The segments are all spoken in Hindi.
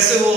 कैसे हो?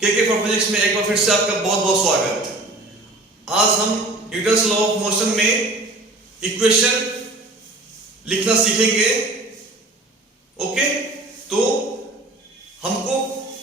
के फॉर फिजिक्स में एक बार फिर से आपका बहुत बहुत स्वागत। आज हम न्यूटन्स लॉ ऑफ मोशन में इक्वेशन लिखना सीखेंगे। ओके, तो हमको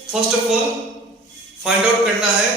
first of all find out करना है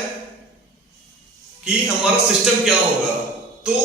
कि हमारा सिस्टम क्या होगा। तो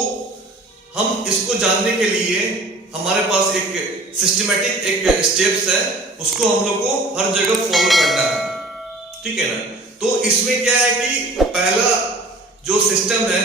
हम इसको जानने के लिए हमारे पास एक सिस्टमैटिक एक स्टेप्स है, उसको हम लोग को हर जगह फॉलो करना है, ठीक है ना। तो इसमें क्या है कि पहला जो सिस्टम है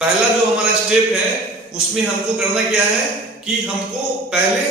पहला जो हमारा स्टेप है उसमें हमको करना क्या है कि हमको पहले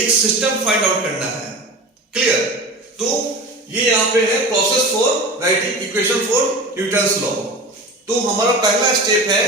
एक सिस्टम फाइंड आउट करना है। क्लियर? तो ये यहाँ पे है process for writing equation for Newton's law. तो हमारा पहला स्टेप है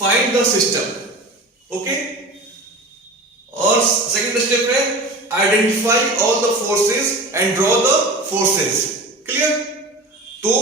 फाइंड द सिस्टम। ओके, और सेकंड स्टेप है identify all the forces and draw the forces. Clear? तो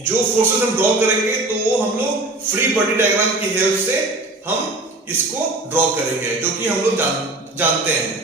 जो फोर्सेस हम ड्रॉ करेंगे तो वो हम लोग फ्री बॉडी डायग्राम की हेल्प से हम इसको ड्रॉ करेंगे, जो कि हम लोग जानते हैं।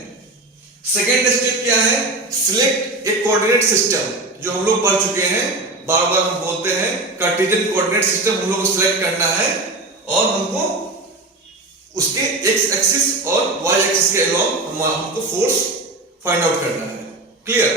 सेकेंड स्टेप क्या है? सिलेक्ट ए कोऑर्डिनेट सिस्टम, जो हम लोग पढ़ चुके हैं, बार बार हम बोलते हैं कार्टेशियन कोऑर्डिनेट सिस्टम हम लोग को सिलेक्ट करना है और हमको उसके एक्स एक्सिस और वाई एक्सिस के अलोंग हमको फोर्स फाइंड आउट करना है। क्लियर?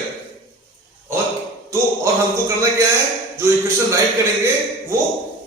और हमको करना क्या है, जो इक्वेशन राइट करेंगे वो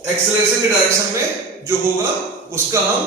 एक्सेलरेशन के डायरेक्शन में जो होगा उसका हम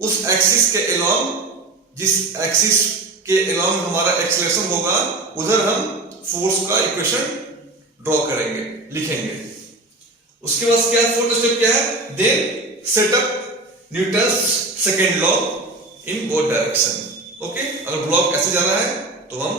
उस एक्सिस के अलोंग, जिस एक्सिस के अलोंग हमारा एक्सेलरेशन होगा उधर हम फोर्स का इक्वेशन ड्रॉ करेंगे, लिखेंगे। उसके बाद क्या है, फोर्थ स्टेप क्या है? Then set up Newton's second law in both direction. Okay, अगर ब्लॉक ऐसे जाना है तो हम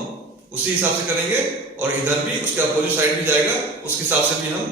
उसी हिसाब से करेंगे और इधर भी उसके अपोजिट साइड भी जाएगा, उसके हिसाब से भी हम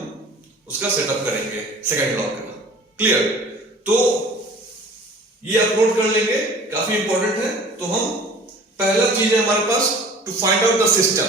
उसका सेटअप करेंगे सेकेंड लॉ का। क्लियर? तो ये अपलोड कर लेंगे, काफी इंपॉर्टेंट है। तो हम पहला चीज है हमारे पास to find out the system.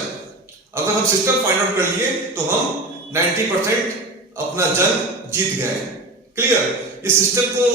अगर हम सिस्टम फाइंड आउट कर लिए तो हम 90% अपना जंग जीत गए। क्लियर? इस सिस्टम को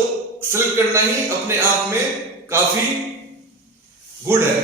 सिलेक्ट करना ही अपने आप में काफी गुड है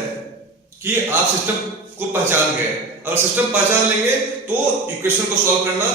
कि आप सिस्टम को पहचान गए। अगर सिस्टम पहचान लेंगे तो इक्वेशन को सॉल्व करना,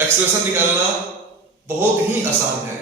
एक्सेलरेशन निकालना बहुत ही आसान है।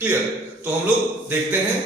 क्लियर? तो हम लोग देखते हैं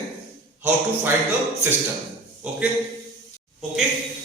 how to find the system. Okay,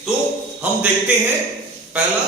तो हम देखते हैं पहला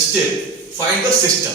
स्टेप फाइंड द सिस्टम।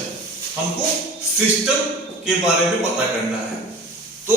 हमको सिस्टम के बारे में पता करना है। तो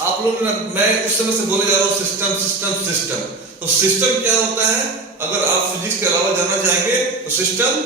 आप लोग, मैं उस समय से बोले जा रहा हूं सिस्टम सिस्टम सिस्टम। तो सिस्टम क्या होता है, अगर आप फिजिक्स के अलावा जानना चाहेंगे तो सिस्टम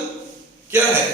क्या है?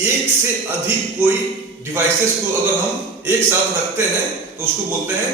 एक से अधिक कोई डिवाइसेस को अगर हम एक साथ रखते हैं तो उसको बोलते हैं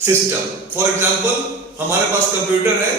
सिस्टम। फॉर एग्जांपल हमारे पास कंप्यूटर है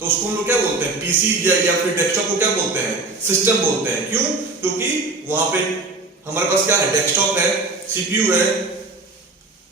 तो उसको हम लोग क्या बोलते हैं? पीसी या फिर डेस्कटॉप को क्या बोलते हैं? सिस्टम बोलते हैं। क्यों? क्योंकि वहां पे हमारे पास क्या है? डेस्कटॉप है, सीपीयू है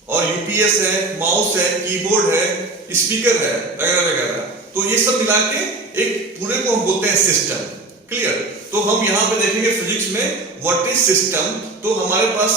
और यूपीएस है, माउस है, कीबोर्ड है, स्पीकर है, वगैरह वगैरह। तो ये सब मिला के एक पूरे को हम बोलते हैं सिस्टम। क्लियर? तो हम यहां पे देखेंगे फिजिक्स में व्हाट इज सिस्टम। तो हमारे पास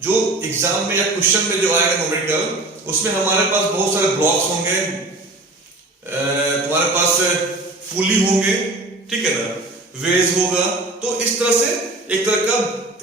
जो एग्जाम में या क्वेश्चन में जो आएगा न्यूमेरिकल, उसमें हमारे पास बहुत सारे ब्लॉक्स होंगे, तुम्हारे पास पुली होंगे, ठीक है ना, वेज होगा। तो इस तरह से एक तरह का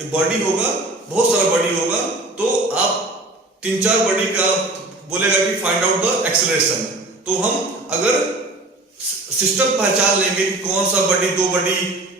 बॉडी होगा, बहुत सारा बॉडी होगा। तो आप 3-4 बॉडी का बोलेगा कि फाइंड आउट द एक्सेलरेशन। तो हम अगर सिस्टम पहचान लेंगे कि कौन सा बॉडी, 2 बॉडी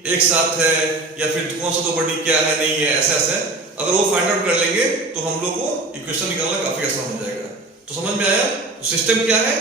एक साथ है या फिर कौन सा 2 बॉडी क्या है, नहीं है, ऐसे अगर वो फाइंड आउट कर लेंगे तो हम लोग को इक्वेशन निकालना काफी आसान हो जाएगा। तो समझ में आया? तो सिस्टम क्या है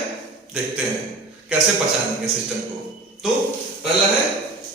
देखते हैं, कैसे पहचानेंगे सिस्टम को। तो पहला है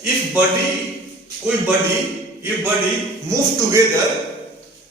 if body move together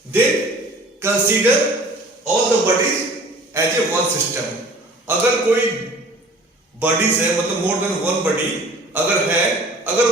then consider all the bodies as a one system. अगर कोई बॉडीज है, मतलब मोर देन वन बॉडी अगर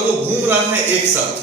वो घूम रहा है एक साथ,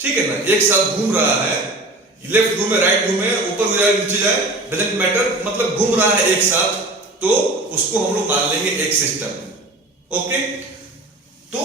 ठीक है ना, एक साथ घूम रहा है, लेफ्ट घूमे, राइट घूमे, ऊपर जाए, नीचे जाए, डजंट मैटर, मतलब घूम रहा है एक साथ, तो उसको हम लोग मान लेंगे एक सिस्टम। ओके, तो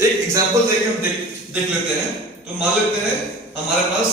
एक एग्जांपल देख लेते हैं। तो मान लेते हैं हमारे पास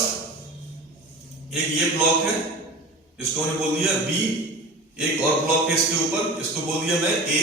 एक ये ब्लॉक है, इसको हमने बोल दिया बी, एक और ब्लॉक है इसके ऊपर, इसको बोल दिया मैं ए,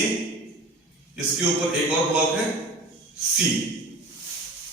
इसके ऊपर एक और ब्लॉक है सी।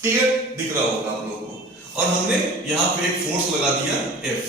क्लियर दिख रहा होगा आप लोगों को। और हमने यहां पे एक फोर्स लगा दिया एफ।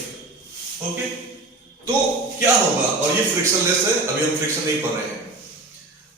ओके, तो क्या होगा, और ये फ्रिक्शनलेस है, अभी हम फ्रिक्शन नहीं पढ़ रहे हैं,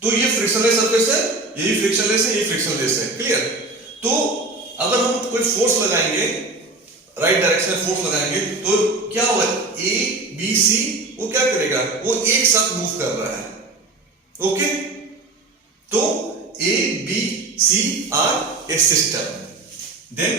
तो ये फ्रिक्शनलेस सरफेस है, ये भी फ्रिक्शनलेस है, ये फ्रिक्शनलेस है। क्लियर। तो अगर हम कोई फोर्स लगाएंगे, राइट डायरेक्शन में फोर्स लगाएंगे, तो क्या होगा, ए बी सी वो क्या करेगा, वो एक साथ मूव कर रहा है। ओके, तो A B C are a system. Then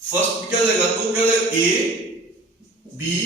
first क्या हो जाएगा, तो क्या हो जाएगा, A B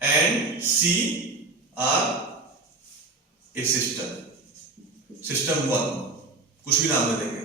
and C are a system, system one, कुछ भी नाम दे देंगे।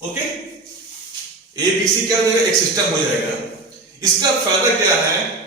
ओके, ए बी सी क्या हो जाएगा, एक सिस्टम हो जाएगा। इसका फायदा क्या है,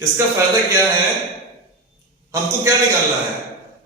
इसका फायदा क्या है, हमको क्या निकालना है,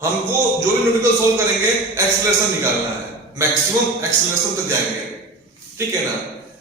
हमको जो भी न्यूमेरिकल सॉल्व करेंगे एक्सेलरेशन निकालना है, मैक्सिमम एक्सेलरेशन तक जाएंगे। ठीक है ना,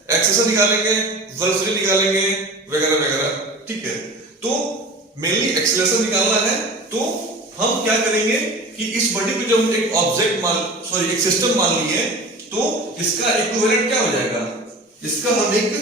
एक्सेलरेशन निकालेंगे, वेलोसिटी निकालेंगे, वगैरह वगैरह। ठीक है, तो मेनली एक्सेलरेशन निकालना है। तो हम क्या करेंगे कि इस बॉडी को जब एक ऑब्जेक्ट एक सिस्टम मान लिए, तो इसका इक्विवेलेंट क्या हो जाएगा, इसका हम एक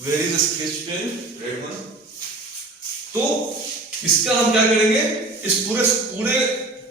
where is sketch pen red one, तो इसका हम क्या करेंगे, इस पूरे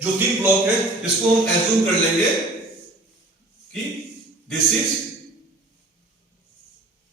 जो 3 ब्लॉक है इसको हम एज्यूम कर लेंगे कि दिस इज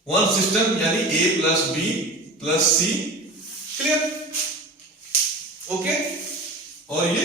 वन सिस्टम, यानी ए प्लस बी प्लस सी। क्लियर। ओके, और ये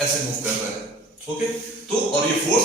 ऐसे मूव कर रहा है। ओके, तो और ये फोर्स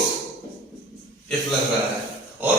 एफ लग रहा है और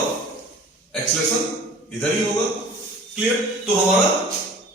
एक्सेलरेशन इधर ही होगा। क्लियर। तो हमारा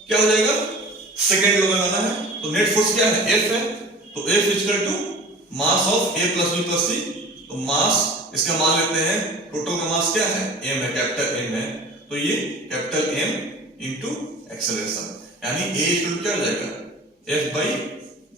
क्या हो जाएगा, सेकेंड लॉ लगाना है। तो नेट फोर्स क्या है, एफ है, तो F equal to mass of A plus B plus C. तो मास इसका मान लेते हैं, टोटल का मास क्या है, एम है, कैपिटल एम है, तो ये कैपिटल एम इंटू एक्सेलरेशन, यानी ए इक्वल टू क्या हो जाएगा, एफ बाई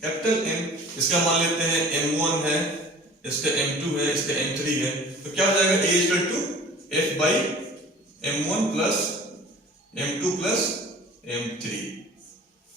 कैपिटल एम। इसका मान लेते हैं m1 है, इसका m2 है, इसका m3 है, तो क्या हो जाएगा, a equal to f by m1 plus m2 plus m3।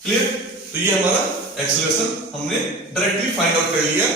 Clear. तो ये हमारा एक्सेलरेशन हमने डायरेक्टली फाइंड आउट कर लिया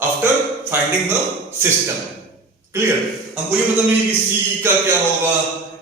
after finding the system. Clear. हमको ये पता नहीं कि c का क्या होगा,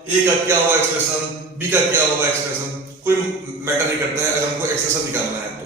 a का क्या होगा एक्सप्रेशन, b का क्या होगा एक्सप्रेशन, कोई मैटर नहीं करता है अगर हमको एक्सप्रेशन निकालना है तो।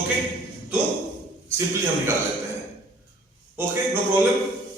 ओके, तो सिंपली हम निकाल लेते हैं। Okay, no problem.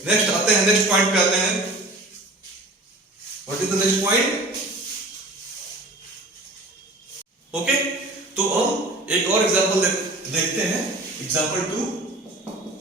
नेक्स्ट आते हैं, नेक्स्ट पॉइंट पे आते हैं। What is the next point. Okay, तो हम एक और एग्जांपल देखते हैं। एग्जांपल 2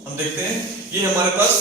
हम देखते हैं। ये हमारे पास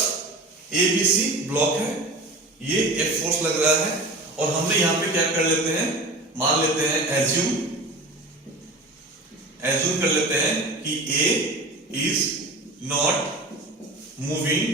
ए बी सी ब्लॉक है, ये एक फोर्स लग रहा है, और हमने यहां पे क्या कर लेते हैं, मान लेते हैं एज्यूम कर लेते हैं कि A is not moving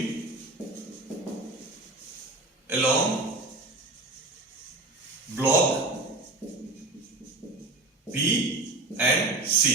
along block B and C.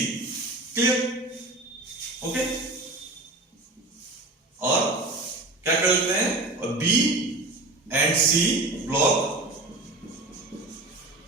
Clear. Okay, और क्या कर लेते हैं, और B and C block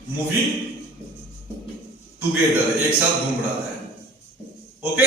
moving together, एक साथ घूम रहा है। Okay,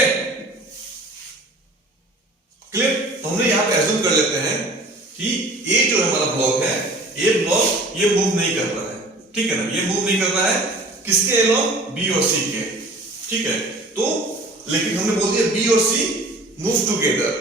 clear. तो हमने यहां पे एज्यूम कर लेते हैं कि ए जो हमारा ब्लॉक है, ए ब्लॉक ये मूव नहीं कर रहा है। ठीक है ना, ये मूव नहीं कर रहा है किसके अलोंग, बी और सी के। ठीक है, तो लेकिन हमने बोल दिया बी और सी मूव टुगेदर।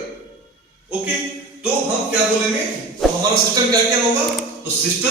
ओके, तो हम क्या बोलेंगे, तो हमारा सिस्टम क्या क्या होगा, तो सिस्टम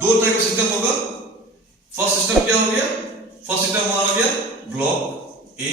दो तरह का सिस्टम होगा। फर्स्ट सिस्टम क्या हो गया, फर्स्ट सिस्टम हमारा हो गया ब्लॉक ए,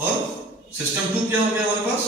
और सिस्टम 2 क्या हो गया हमारे पास,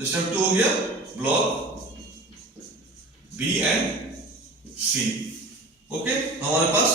सिस्टम 2 हो गया block B and C. Okay, हमारे पास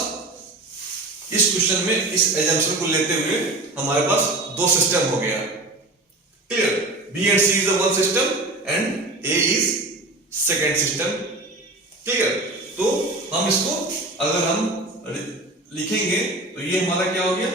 इस क्वेश्चन में इस एजम्पशन को लेते हुए हमारे पास 2 सिस्टम हो गया। Clear. B and C is one system and A is second system. Clear. तो हम इसको अगर हम लिखेंगे तो ये हमारा क्या हो गया,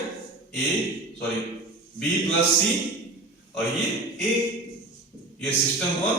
बी प्लस सी, और ये ए, ये सिस्टम 1,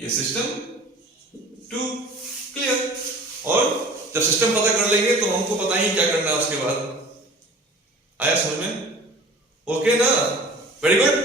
ये सिस्टम 2। क्लियर। और जब सिस्टम पता कर लेंगे तो हमको पता ही क्या करना है उसके बाद। आया समझ में। ओके ना, वेरी गुड।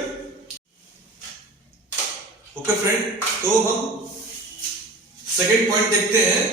ओके फ्रेंड, तो हम सेकेंड पॉइंट देखते हैं।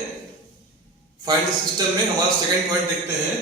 फाइंड द सिस्टम में हमारा सेकेंड पॉइंट देखते हैं।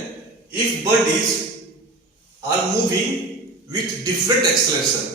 If bodies are moving with different acceleration,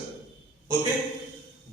okay,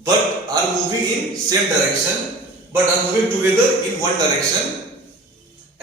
but are moving in same direction, but are moving together in one direction,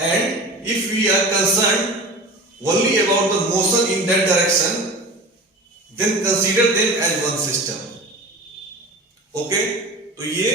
and if we are concerned only about the motion in that direction, then consider them as one system. Okay, तो ये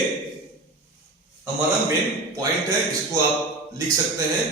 हमारा मेन पॉइंट है। इसको आप लिख सकते हैं,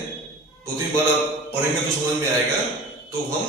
2-3 बार आप पढ़ेंगे तो समझ में आएगा। तो हम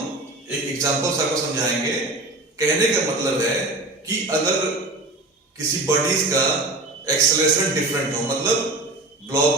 एक एग्जांपल से आपको समझाएंगे। कहने का मतलब है कि अगर किसी बॉडीज का एक्सेलरेशन डिफरेंट हो, मतलब ब्लॉक,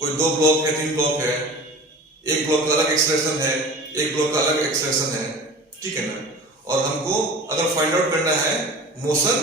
कोई 2 ब्लॉक है, 3 ब्लॉक है, एक ब्लॉक का अलग एक्सेलरेशन है, एक ब्लॉक का अलग एक्सेलरेशन है, ठीक है ना, और हमको अगर फाइंड आउट करना है मोशन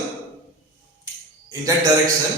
इन दैट डायरेक्शन,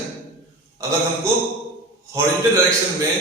अगर हमको हॉरिजॉन्टल डायरेक्शन में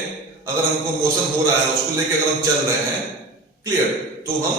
अगर हमको मोशन हो रहा है, उसको लेके अगर हम चल रहे हैं, क्लियर, तो हम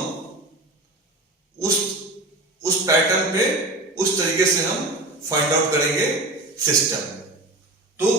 उस पैटर्न पे उस तरीके से हम फाइंड आउट करेंगे सिस्टम। तो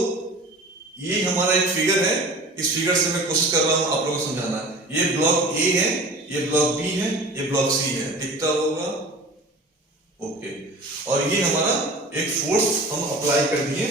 ये हमारा एक फिगर है। इस फिगर से मैं कोशिश कर रहा हूं आप लोगों को समझाना। ये ब्लॉक ए है, ये ब्लॉक बी है, ये ब्लॉक सी है, दिखता होगा, ओके। और ये हमारा एक फोर्स हम अप्लाई कर दिए,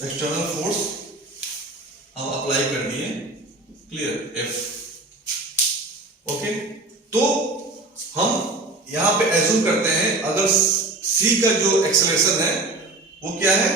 एक्सटर्नल फोर्स हम अप्लाई कर दिए, क्लियर, एफ, ओके। तो हम यहां पे एज्यूम करते हैं अगर सी का जो एक्सेलरेशन है वो क्या है,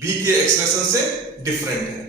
बी के एक्सेलरेशन से डिफरेंट है।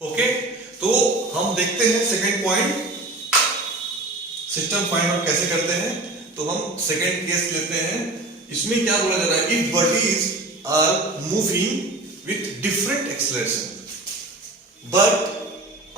ओके, तो हम देखते हैं second point, system find out कैसे करते हैं। तो हम सेकंड केस लेते हैं। इसमें क्या बोला जा रहा है, if bodies are moving with different acceleration but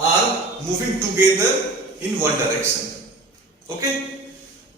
are moving together in one direction, okay,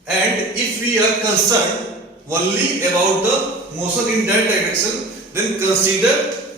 and if we are concerned only about the motion in that direction, then consider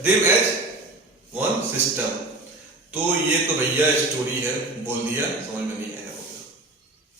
them as one system. तो ये तो भैया स्टोरी है, बोल दिया, समझ में नहीं आया होगा।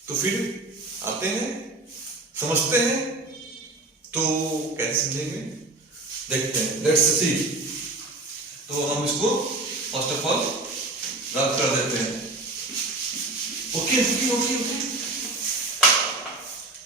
तो फिर आते हैं, समझते हैं, तो कैसे समझेंगे देखते हैं, लेट्स सी। तो हम इसको फर्स्ट ऑफ ऑल रद्द कर देते हैं। Okay okay okay okay.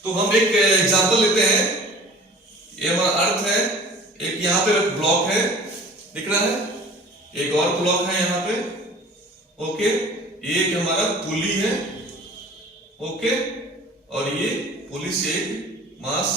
तो हम एक एग्जांपल लेते हैं। ये हमारा अर्थ है, एक यहाँ पे एक ब्लॉक है, दिख रहा है, एक और ब्लॉक है यहाँ पे, ओके। एक हमारा पुली है, ओके, और ये पुली से एक मास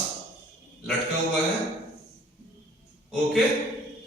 लटका हुआ है, ओके।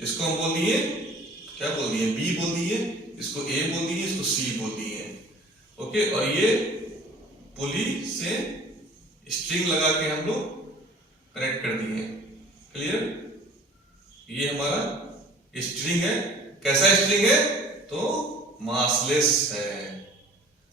इसको हम बोल दिए, क्या बोल दिए, बी बोल दिए, इसको ए बोल दिए, इसको सी बोल दिए, ओके। और ये पुली से स्ट्रिंग लगा के हम लोग कनेक्ट कर दिए, क्लियर। ये हमारा स्ट्रिंग है। कैसा स्ट्रिंग है, तो मासलेस है।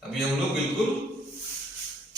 अभी हम लोग बिल्कुल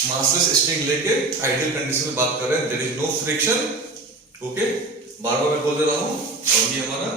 मासलेस स्ट्रिंग लेके आइडियल कंडीशन में बात कर रहे हैं, there is no friction, okay. बार बार मैं बोल दे रहा हूं। और ये हमारा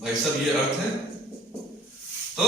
भाई साहब ये अर्थ है। तो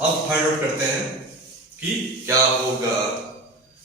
अब फाइंड आउट करते हैं कि क्या होगा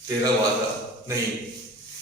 तेरा वादा। नहीं,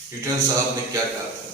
न्यूटन साहब ने क्या कहा था,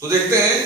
तो देखते हैं।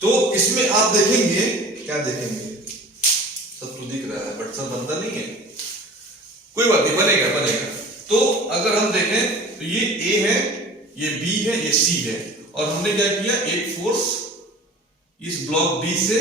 तो इसमें आप देखेंगे, क्या देखेंगे, सब तो दिख रहा है बट सब बनता नहीं है, कोई बात नहीं, बनेगा बनेगा। तो अगर हम देखें तो ये ए है, ये बी है, ये सी है, और हमने क्या किया, एक फोर्स इस ब्लॉक बी से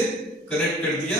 कनेक्ट कर दिया,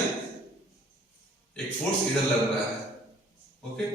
एक फोर्स इधर लग रहा है, ओके,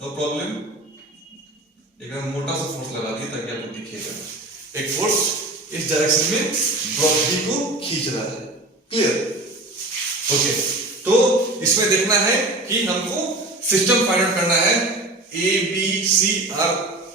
नो प्रॉब्लम। एक मोटा सा फोर्स लगा दिया ताकि आपको दिखेगा। एक फोर्स इस डायरेक्शन में ब्लॉक बी को खींच रहा है, क्लियर, ओके। तो इसमें देखना है कि हमको सिस्टम फाइंड आउट करना है। A B C are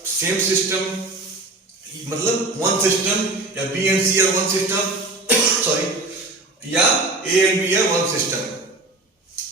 same system, मतलब वन सिस्टम, या B and C are one system, sorry, या A and B are one system.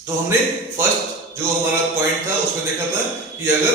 तो हमने फर्स्ट जो हमारा पॉइंट था उसमें देखा था कि अगर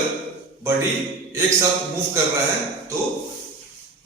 बॉडी एक साथ मूव कर रहा है तो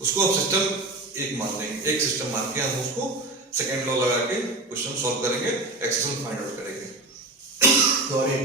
उसको हम सिस्टम एक मान लेंगे, एक सिस्टम मान के हम उसको सेकेंड लॉ लगा के क्वेश्चन सॉल्व करेंगे, एक्सप्रेशन फाइंड आउट करेंगे। सॉरी।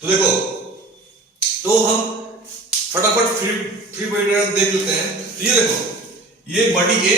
तो देखो, तो हम फटाफट फ्री बॉडी डायग्राम देख लेते हैं। तो ये देखो, ये बॉडी ए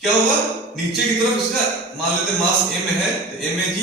क्या होगा, नीचे की तरफ इसका मान लेते हैं मास m है, तो mag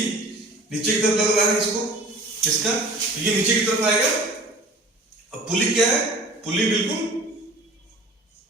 नीचे की तरफ लग रहा है इसको, इसका तो ये नीचे की तरफ आएगा। अब पुली क्या है, पुली बिल्कुल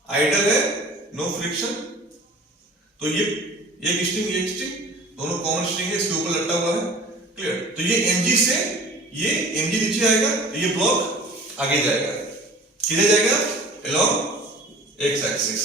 आइडल है, नो फ्रिक्शन। तो ये एक स्ट्रिंग दोनों कॉमन स्ट्रिंग है, इसके ऊपर लटका हुआ है, क्लियर। तो ये mg से ये mg नीचे आएगा, तो ये ब्लॉक आगे जाएगा, किधर जाएगा, अलोंग एक्स एक्सिस।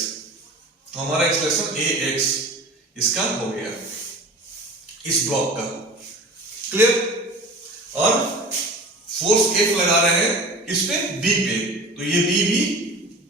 तो हमारा एक्सप्रेशन ax इसका हो गया, इस ब्लॉक का, क्लियर। और फोर्स F लगा रहे हैं किस पे, B पे, तो ये B भी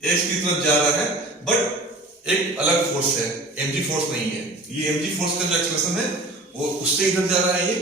X की तरफ जा रहा है, बट एक अलग फोर्स है, mg फोर्स नहीं है। ये mg फोर्स का जो एक्सप्रेशन है वो उससे इधर जा रहा है ये,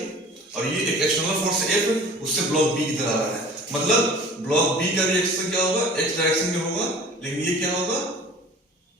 और ये एक एक्सटर्नल फोर्स F उससे ब्लॉक B इधर आ रहा है। मतलब ब्लॉक B का भी एक्सप्रेशन क्या होगा, x डायरेक्शन में होगा, लेकिन ये क्या होगा,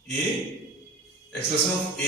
A expression of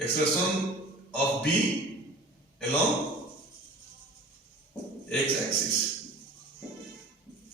expression of B along x axis,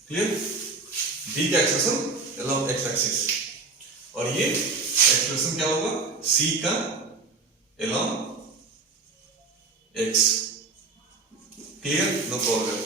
clear. B का एक्सप्रेशन along x एक्सिस, और ये एक्सप्रेशन क्या होगा, C का along x, clear, no problem.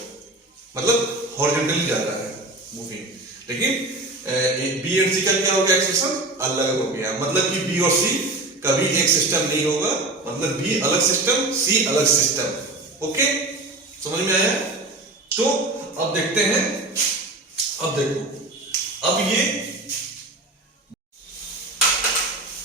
मतलब हॉरिजॉन्टली जा रहा है मूविंग, लेकिन बी एंड सी का क्या हो गया, एक्सप्रेशन अलग हो गया। मतलब कि बी और सी कभी एक सिस्टम नहीं होगा, मतलब बी अलग सिस्टम, सी अलग सिस्टम। ओके, समझ में आया। तो अब देखते हैं, अब देखो, अब ये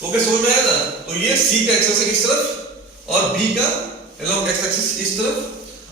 ओके, समझ में आया ना। तो ये सी का एक्सप्रेशन इस तरफ और बी का along x एक्सिस इस तरफ।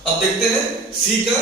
अब देखते हैं सी का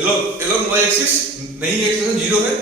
along y एक्सिस नहीं, एक्सप्रेशन जीरो है।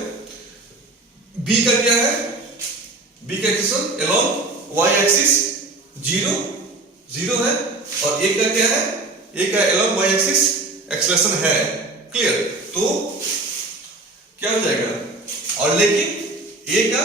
बी का क्या है, बी का expression along y axis zero है, और ए का क्या है, ए का along y एक्सिस एक्सप्रेशन है, क्लियर। तो क्या हो जाएगा, और लेकिन ए का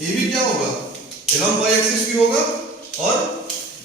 ये भी क्या होगा, along y एक्सिस भी होगा, और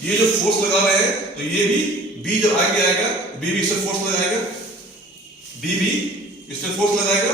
ये जो फोर्स लगा रहे हैं तो ये भी बी जब आगे आएगा, बी भी इससे फोर्स लगाएगा, बी भी इससे फोर्स लगाएगा,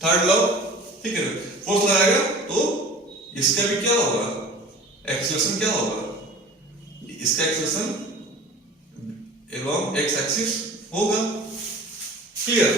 थर्ड लॉ, ठीक है, फोर्स लगाएगा, तो इसका भी क्या होगा, एक्सेलरेशन क्या होगा, इसका एक्सेलरेशन along x एक्सिस होगा, क्लियर।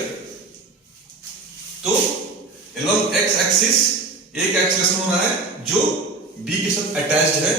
तो along x एक्सिस एक एक्सेलरेशन हो रहा है जो b के साथ अटैच्ड है,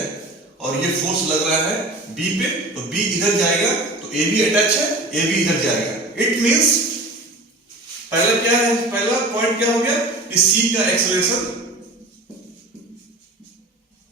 और ये फोर्स लग रहा है b पे, तो b इधर जाएगा, तो a भी अटैच है, a भी इधर जाएगा। इट मींस पहला क्या है, पहला पॉइंट क्या हो गया कि c का एक्सेलरेशन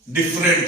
डिफरेंट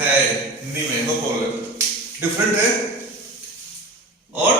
है हिंदी में, नो प्रॉब्लम, डिफरेंट है। और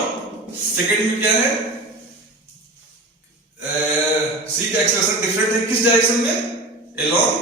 सेकंड में क्या है, c का एक्सेलरेशन डिफरेंट है किस डायरेक्शन में, along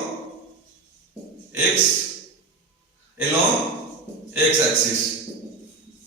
x एक्सिस,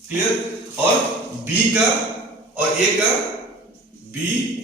क्लियर। और b का और a का, b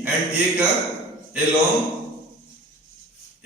एंड a का along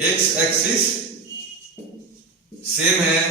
x एक्सिस सेम है,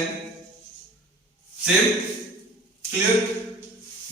सेम, क्लियर।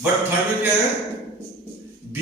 बट थर्ड में क्या है, b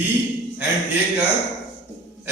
एंड a का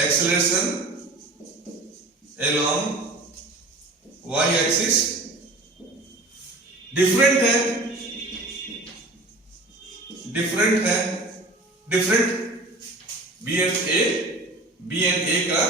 acceleration along y axis different है, बी एंड ए का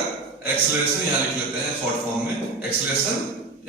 एक्सेलरेशन यहां लिख लेते हैं शॉर्ट फॉर्म में, acceleration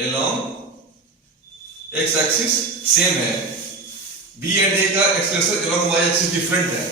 along x axis same है, बी एंड ए का acceleration along y axis different है।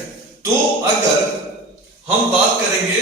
तो अगर हम बात करेंगे,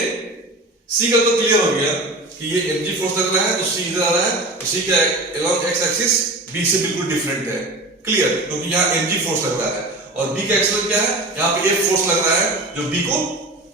सी का तो क्लियर हो गया कि ये mg फोर्स लग रहा है, तो सी इधर आ रहा है, तो सी का along x एक्सिस b से बिल्कुल डिफरेंट है, क्लियर, क्योंकि यहाँ mg फोर्स लग रहा है, और b का एक्सेलरेशन क्या है, यहाँ पे F फोर्स लग रहा है जो b को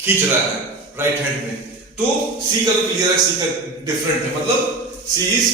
खींच रहा है राइट हैंड में। तो c का तो क्लियर है, c का डिफरेंट है, मतलब c is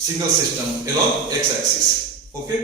single system along x axis. Okay,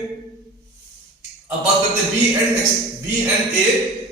अब बात करते हैं b एंड a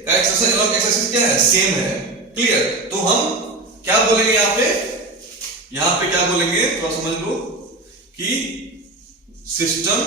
का एक्सेलरेशन along x एक्सिस क्या है, सेम है, क्लियर। तो हम क्या बोलेंगे यहां पे क्या बोलेंगे, थोड़ा समझ लो कि सिस्टम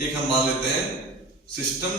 एक हम मान लेते हैं सिस्टम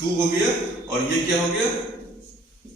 2 हो गया, और ये क्या हो गया,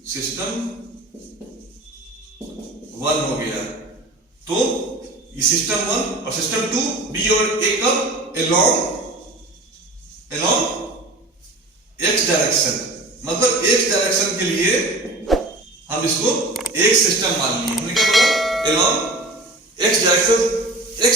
सिस्टम 1 हो गया। तो ये सिस्टम 1 और सिस्टम 2 बी और ए कब एलोंग एक्स डायरेक्शन, मतलब एक्स डायरेक्शन के लिए हम इसको एक सिस्टम मान लिए। हमने क्या बोला, एलोंग एक्स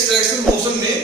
डायरेक्शन मोशन में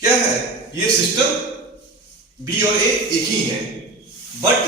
क्या है, ये सिस्टम बी और ए एक ही है, but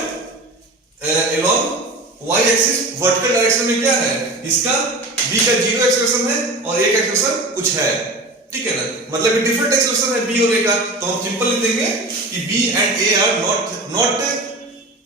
along Y axis vertical direction में क्या है, इसका बी का 0 एक्सेलरेशन है और ए का एक्सेलरेशन कुछ है, ठीक है ना, मतलब ये डिफरेंट एक्सेलरेशन है बी और ए का। तो हम सिंपल लिख देंगे कि B and A are not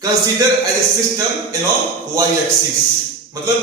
consider as a system along Y axis, मतलब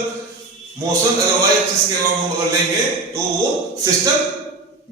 मोशन अगर वाई एक्सिस के एलोंग हम अगर लेंगे तो वो सिस्टम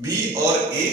बी और ए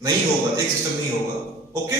नहीं होगा, एक सिस्टम नहीं होगा। ओके,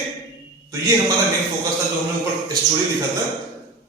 तो ये हमारा मेन फोकस था जो हमने ऊपर स्टोरी लिखा था,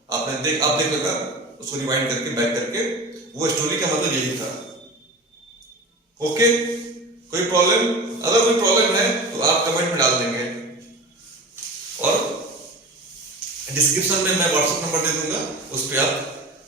आप देख लगा उसको रिवाइंड करके बैक करके, वो स्टोरी का मतलब यही था। ओके, कोई प्रॉब्लम, अगर कोई प्रॉब्लम है तो आप कमेंट में डाल देंगे, और डिस्क्रिप्शन में मैं व्हाट्सएप नंबर दे दूंगा, उस पर आप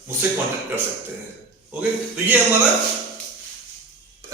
मुझसे कांटेक्ट कर सकते हैं। ओके, तो ये हमारा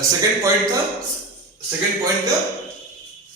सेकंड पॉइंट था। सेकंड पॉइंट का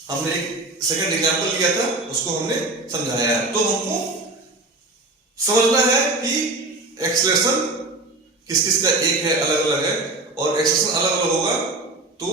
हमने एक सेकंड एग्जांपल लिया था, उसको हमने समझाया है। तो हमको समझना है कि एक्सेलरेशन किस किस का एक है, अलग अलग है, और एक्सेलरेशन अलग अलग होगा तो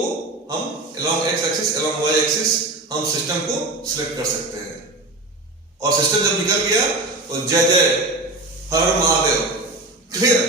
हम along x axis along y axis हम सिस्टम को सिलेक्ट कर सकते हैं। और सिस्टम जब निकल गया तो जय जय हर हर महादेव, क्लियर,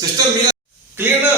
सिस्टम मिला, क्लियर ना।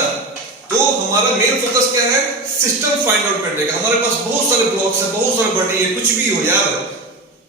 तो हमारा मेन फोकस क्या है, सिस्टम फाइंड आउट करने का। हमारे पास बहुत सारे ब्लॉक्स है, बहुत सारे बॉडी है, कुछ भी हो यार,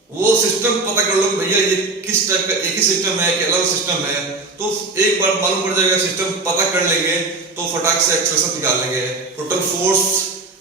वो सिस्टम पता कर लो भैया ये किस टाइप का, एक ही सिस्टम है कि अलग सिस्टम है। तो एक बार मालूम पड़ जाएगा, सिस्टम पता कर लेंगे तो फटाक से एक्सेलरेशन निकाल लेंगे, टोटल फोर्स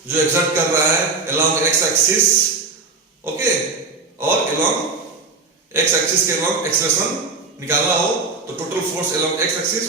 जो एक्सर्ट कर रहा है along x एक्सिस, ओके, और along x एक्सिस के along एक्सेलरेशन निकालना हो तो total force along x axis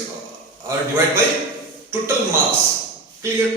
और divide by total mass, clear,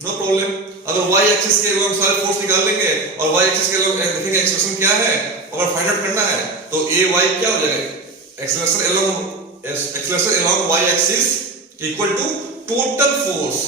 no problem. अगर y एक्सिस के along सारे फोर्स निकाल लेंगे और y एक्सिस के along देखेंगे एक्सेलरेशन क्या है, अगर फाइंड आउट करना है तो ay क्या हो जाएगा, acceleration along y axis equal to total force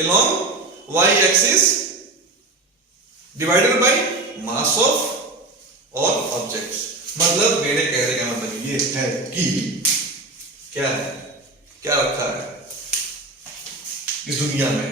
along y axis divided by mass of all objects. मतलब मेरे कहने का मतलब ये है कि क्या है, क्या रखा है इस दुनिया में।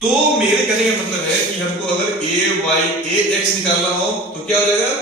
तो मेरे कहने का मतलब है कि हमको अगर a x निकालना हो तो क्या हो जाएगा,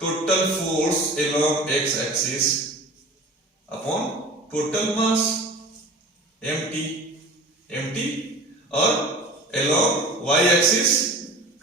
total force along x axis upon total mass mt, और along y axis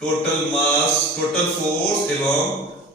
total mass, total force along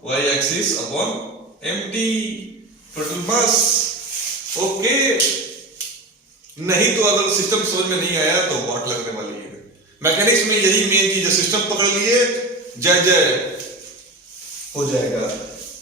y axis upon mt, total mass. Okay, नहीं तो अगर सिस्टम समझ में नहीं आया तो वाट लगने वाली है। मैकेनिक्स में यही मेन चीज है, सिस्टम पकड़ लिए जय जय हो जाएगा।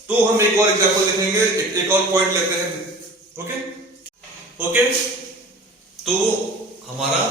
तो हम एक और एग्जांपल देखेंगे, एक और पॉइंट लेते हैं। ओके, तो हमारा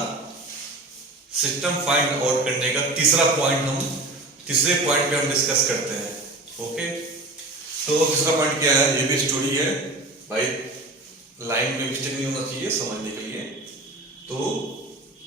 सिस्टम फाइंड आउट करने का तीसरे पॉइंट पे हम डिस्कस करते हैं। ओके, तो तीसरा पॉइंट क्या है, ये भी स्टोरी है भाई, लाइन में मिस्टेक नहीं होना चाहिए समझने के लिए। तो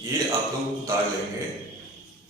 ये आप लोग उतार लेंगे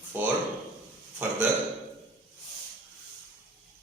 फॉर फर्दर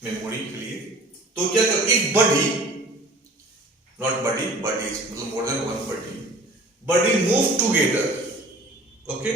मेमोरी के लिए। तो क्या कर, एक बॉडी, नॉट बॉडी, बॉडीज मतलब मोर than one body move together. Okay,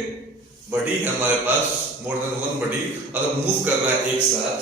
body हमारे पास मोर देन वन बॉडी अगर मूव कर रहा है एक साथ,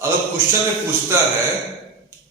अगर क्वेश्चन में पूछता है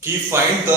कि find the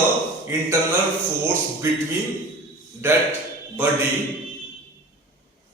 internal force between that body,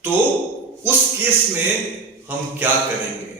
तो उस केस में हम क्या करेंगे।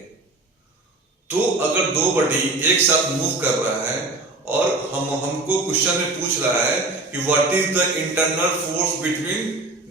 तो अगर दो बॉडी एक साथ मूव कर रहा है और हमको क्वेश्चन में पूछ रहा है कि what is the internal force between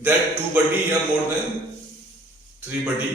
that two body या मोर देन थ्री बॉडी,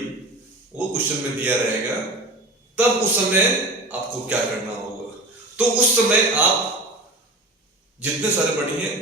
वो क्वेश्चन में दिया रहेगा, तब उस समय आपको क्या करना होगा। तो उस समय आप जितने सारे बॉडी हैं,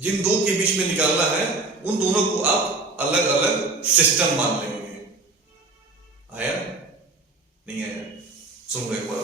जिन दो के बीच में निकालना है, उन दोनों को आप अलग अलग सिस्टम मान लेंगे। आया नहीं आया? सुन रहे एक बार।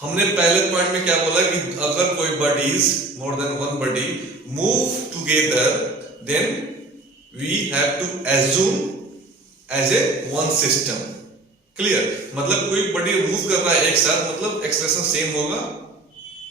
हमने पहले पॉइंट में क्या बोला कि अगर कोई bodies, more than one body move together, then we have to assume as a one system. Clear? मतलब कोई बॉडी मूव कर रहा है एक साथ, मतलब एक्सप्रेशन सेम होगा।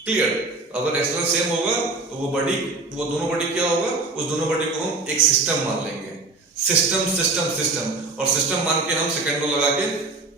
क्लियर? अगर एक्सप्रेशन सेम होगा तो वो दोनों बॉडी क्या होगा, उस दोनों बॉडी को हम एक सिस्टम मान लेंगे। सिस्टम सिस्टम सिस्टम, और सिस्टम मान के हम सेकेंड को लगा के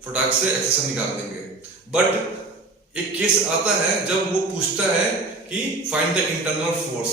फटाक से एक्सप्रेशन निकाल देंगे। बट एक केस आता है जब वो पूछता है कि फाइंड द इंटरनल फोर्स,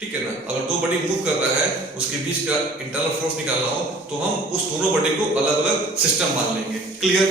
ठीक है ना? अगर दो बॉडी मूव कर रहा है, उसके बीच का इंटरनल फोर्स निकालना हो, तो हम उस दोनों बॉडी को अलग अलग सिस्टम मान लेंगे। क्लियर?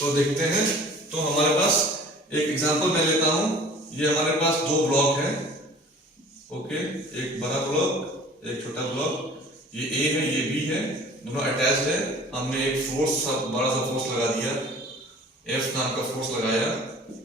तो देखते हैं। तो हमारे पास एक एग्जांपल मैं लेता हूं। ये हमारे पास दो ब्लॉक है, ओके, एक बड़ा ब्लॉक, एक छोटा ब्लॉक। ये ए है, ये बी है, दोनों अटैच्ड है। हमने एक फोर्स, बड़ा सा फोर्स लगा दिया, एफ नाम का फोर्स लगाया,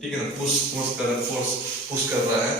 ठीक है ना? पुश कर रहा है।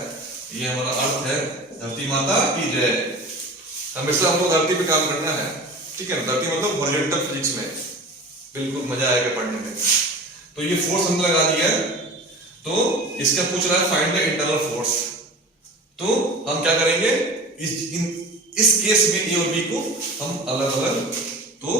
ये हमारा अर्थ है। धरती माता की जय। हमेशा हमको धरती पे काम करना है, ठीक है ना? धरती मतलब हॉरिजॉन्टल फिजिक्स में, बिल्कुल मजा आएगा पढ़ने में। तो ये फोर्स हमने लगा दिया, तो इसका पूछ रहा है फाइंड द इंटरनल फोर्स। तो हम क्या करेंगे, इस केस में ए और बी को हम अलग अलग, तो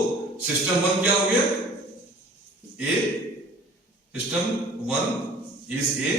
सिस्टम वन क्या हो गया, ए, सिस्टम वन इज ए,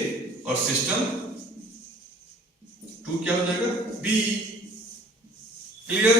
और सिस्टम टू क्या हो जाएगा, बी। क्लियर?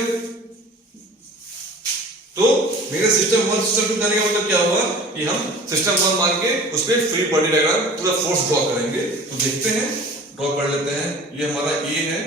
तो मेरे सिस्टम वन सिस्टम टू जाने का मतलब क्या हुआ कि हम सिस्टम वन मान के उस पर फ्री बॉडी डायग्राम पूरा फोर्स ड्रॉ करेंगे। तो देखते हैं, ड्रॉ कर लेते हैं। ये हमारा ए है,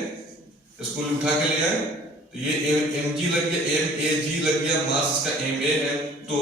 इसको उठा के लिया है, तो ये एम जी लग गया, एम ए जी लग गया, मास इसका एम ए है, तो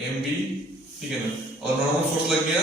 एम बी, ठीक है ना? और नॉर्मल फोर्स लग गया,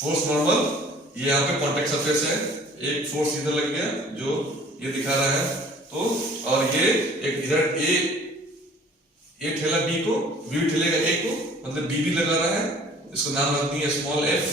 फोर्स नॉर्मल, ये यहाँ पे कॉन्टेक्ट सरफेस है, एक फोर्स इधर लग गया जो ये दिखा रहा है, तो और ये एक इधर ए ठेला बी को, बी ठेलेगा ए को, मतलब बी भी लगा रहा है, इसको नाम रख दिया स्मॉल एफ।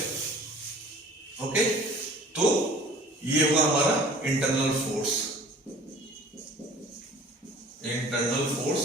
ओके, तो ये हुआ हमारा इंटरनल फोर्स। इंटरनल फोर्स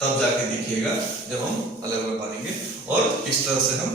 तब जाके दिखिएगा जब हम अलग अलग मानेंगे, और इस तरह से हम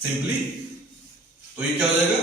सिंपली, तो ये क्या हो जाएगा,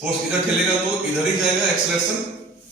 फोर्स इधर ठेलेगा तो इधर ही जाएगा एक्सेलरेशन,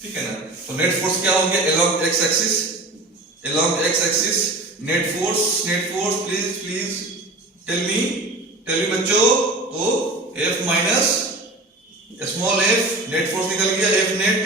ठीक है ना? तो नेट फोर्स क्या हो गया, along X axis, along x axis net force please tell me बच्चों। तो F minus small f, net force निकल गया, F नेट,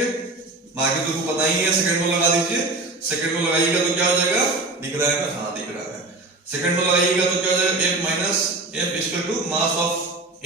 बाकी तुमको पता ही है, सेकंड में लगा दीजिए। सेकंड में लगाइएगा तो क्या हो जाएगा, दिख रहा है ना? हाँ दिख रहा है। सेकंड में लगाइएगा तो क्या हो जाएगा, F minus F equal to mass of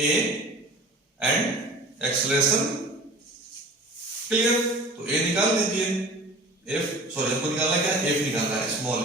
A and acceleration. Clear? तो A निकाल दीजिए, F, सॉरी हमको निकालना क्या है, F निकालना है, small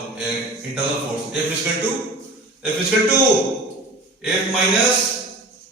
internal force. F equal to F minus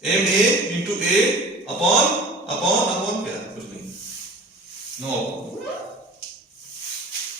M A into A upon क्या, कुछ नहीं, नो,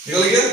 निकल गया।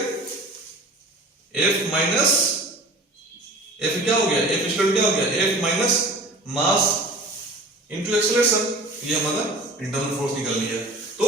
F माइनस F क्या हो गया, F इक्वल क्या हो गया, F minus mass into acceleration, ये हमारा इंटरनल फोर्स निकल लिया। तो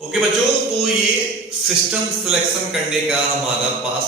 ओके बच्चों, तो ये सिस्टम सिलेक्शन करने का हमारे पास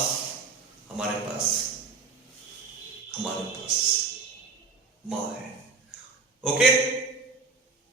माँ है। ओके,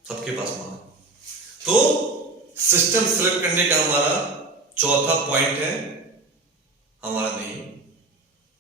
सबके पास माँ है। तो सिस्टम सिलेक्ट करने का हमारा चौथा पॉइंट है, हमारा नहीं,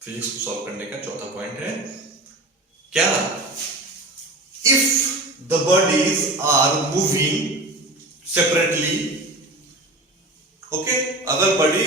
फिजिक्स को सॉल्व करने का चौथा पॉइंट है क्या, if the bodies are moving separately. Okay, अगर बॉडी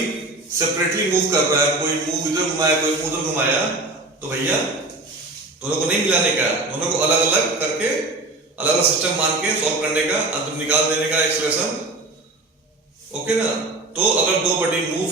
सेपरेटली मूव कर रहा है, कोई मूव इधर घुमाया, कोई मूव उधर घुमाया, तो भैया दोनों को नहीं मिलाने का, दोनों को अलग अलग करके, अलग अलग सिस्टम मान के सॉल्व करने का, अंत में निकाल देने का एक्सप्रेशन। ओके ना? तो अगर दो बॉडी मूव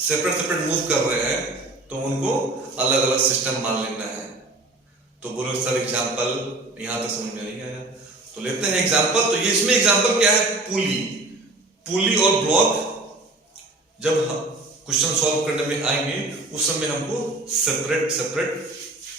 सेपरेट मूव कर रहे हैं, तो उनको अलग अलग सिस्टम मान लेना है। तो बोलो सर एग्जाम्पल, यहां तक समझ में नहीं आया, तो लेते हैं एग्जाम्पल। तो ये इसमें एग्जाम्पल क्या है, पुली और ब्लॉक। जब हम क्वेश्चन सॉल्व करने में आएंगे, उस समय हमको सेपरेट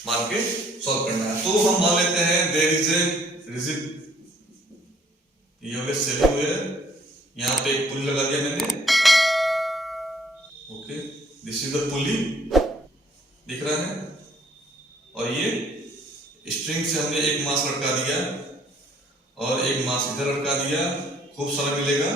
मान के सॉल्व करना है। तो हम मान लेते हैं देयर इज ए ये हो गया सेल्यूलर, यहाँ पे एक पुली लगा दिया मैंने, ओके, दिस इज द पुली, दिख रहा है। और ये स्ट्रिंग से हमने एक मास लटका दिया और एक मास इधर लटका दिया, खूब सारा मिलेगा।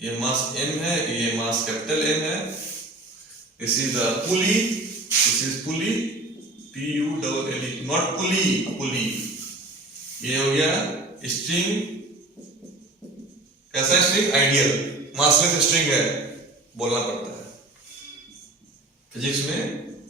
ये मास M है, ये मास कैपिटल M है। This is the pulley, this is pulley, PULLE, not pulley, pulley. ये हो गया स्ट्रिंग, कैसा स्ट्रिंग? आइडियल, मासलेस स्ट्रिंग है, बोलना पड़ता है, फिजिक्स में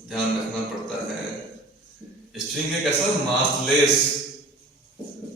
ध्यान रखना पड़ता है। स्ट्रिंग है कैसा? Massless,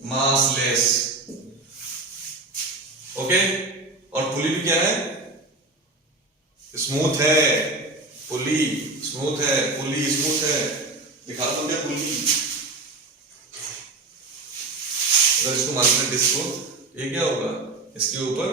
massless, okay. और पुली भी क्या है? स्मूथ है, पुली स्मूथ है, पुली स्मूथ है। दिखा दो क्या पुली? अगर इसको मारते डिस्क को, ये क्या होगा? इसके ऊपर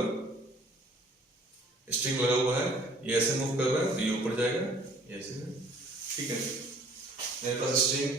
स्ट्रिंग लगा हुआ है, ये ऐसे मूव कर रहा है तो ये ऊपर जाएगा, ये ऐसे, ठीक है। मेरे पास स्ट्रिंग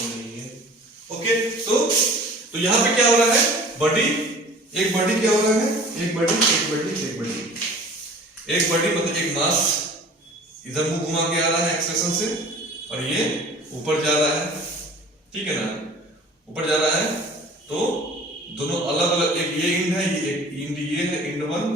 नहीं है, ओके। तो यहां पे क्या हो रहा है? बॉडी, एक बॉडी क्या हो रहा है? एक बॉडी, एक बॉडी, एक बॉडी, एक बॉडी मतलब एक मास इधर मुंह घुमा के आ रहा है एक्सेलेरेशन से, और ये ऊपर जा रहा है, ठीक है ना, ऊपर जा रहा है। तो दोनों अलग अलग, एक ये इंड है, ये एक इंड ये है, इंड 1,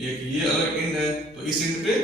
एक ये अलग इंड है। तो इस इंड पे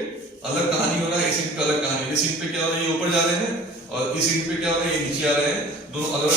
अलग कहानी हो रहा है, इस इंड पे अलग कहानी। इस इंड पे क्या हो रहा है? ये ऊपर जा रहे हैं, और इस इंड पे क्या हो रहा है? ये नीचे आ रहे हैं। दोनों अलग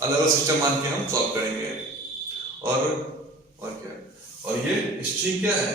अलग सिस्टम मान के हम सॉल्व करेंगे। और क्या? और ये स्ट्रिंग क्या है?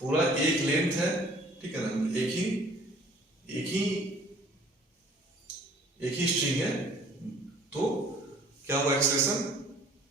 पूरा एक लेंथ है, ठीक है ना, एक ही स्ट्रिंग है, तो क्या होगा? एक्सप्रेशन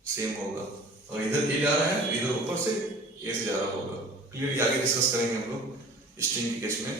सेम होगा। और इधर ए जा रहा है, इधर ऊपर से ए से जा रहा होगा। क्लियर? आगे डिस्कस करेंगे हम लोग स्ट्रिंग के केस में।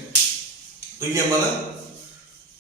तो ये हमारा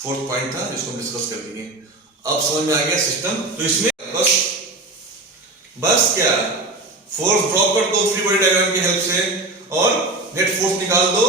4th पॉइंट था, जिसको हम डिस्कस कर लेंगे। अब समझ में आ गया सिस्टम। तो इसमें बस क्या, फोर्स ड्रॉप कर दो फ्री बॉडी डायग्राम की हेल्प से, और नेट फोर्स निकाल दो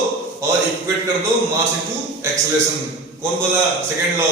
और इक्वेट कर दो मास इनटू एक्सेलरेशन। कौन बोला? सेकंड लॉ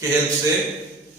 की हेल्प से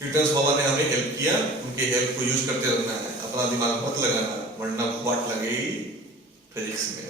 न्यूटन बाबा ने हमें हेल्प किया, उनके हेल्प को यूज करते रहना है, अपना दिमाग मत लगाना, वरना वाट लगेगी फिजिक्स में।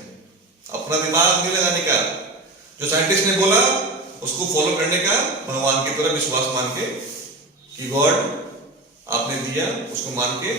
अपना दिमाग नहीं लगाने का, जो साइंटिस्ट ने बोला उसको फॉलो करने का, भगवान की तरह विश्वास मान के कि गॉड आपने दिया, उसको मान के,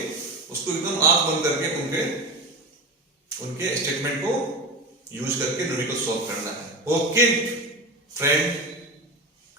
उसको एकदम आंख बंद करके उनके स्टेटमेंट को यूज करके न्यूमेरिकल सॉल्व करना है। ओके फ्रेंड,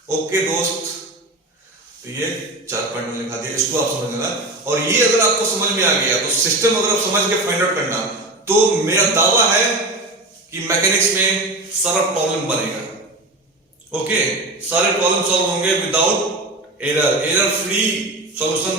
ओके दोस्त। तो ये 4 पॉइंट मैंने लिखा दिया, इसको आप समझ लेना। और ये अगर आपको समझ में आ गया तो सिस्टम अगर आप समझ के फाइंड आउट करना, तो मेरा दावा है कि मैकेनिक्स में सारा प्रॉब्लम बनेगा। ओके, सारे प्रॉब्लम सॉल्व होंगे without error, error free solution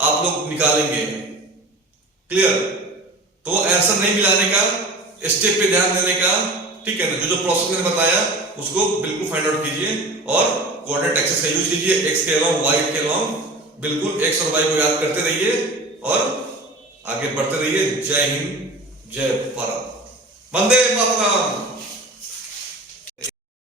आप लोग निकालेंगे। क्लियर? तो आंसर नहीं मिलाने का, स्टेप पे ध्यान देने का, ठीक है ना। जो प्रोसेस मैंने बताया उसको बिल्कुल फाइंड आउट कीजिए, और कोऑर्डिनेट एक्सिस का यूज कीजिए, एक्स के अलोंग, वाई के अलोंग, बिल्कुल एक्स और वाई को याद करते रहिए और आगे बढ़ते रहिए। जय हिंद, जय भारत, वंदे मातरम।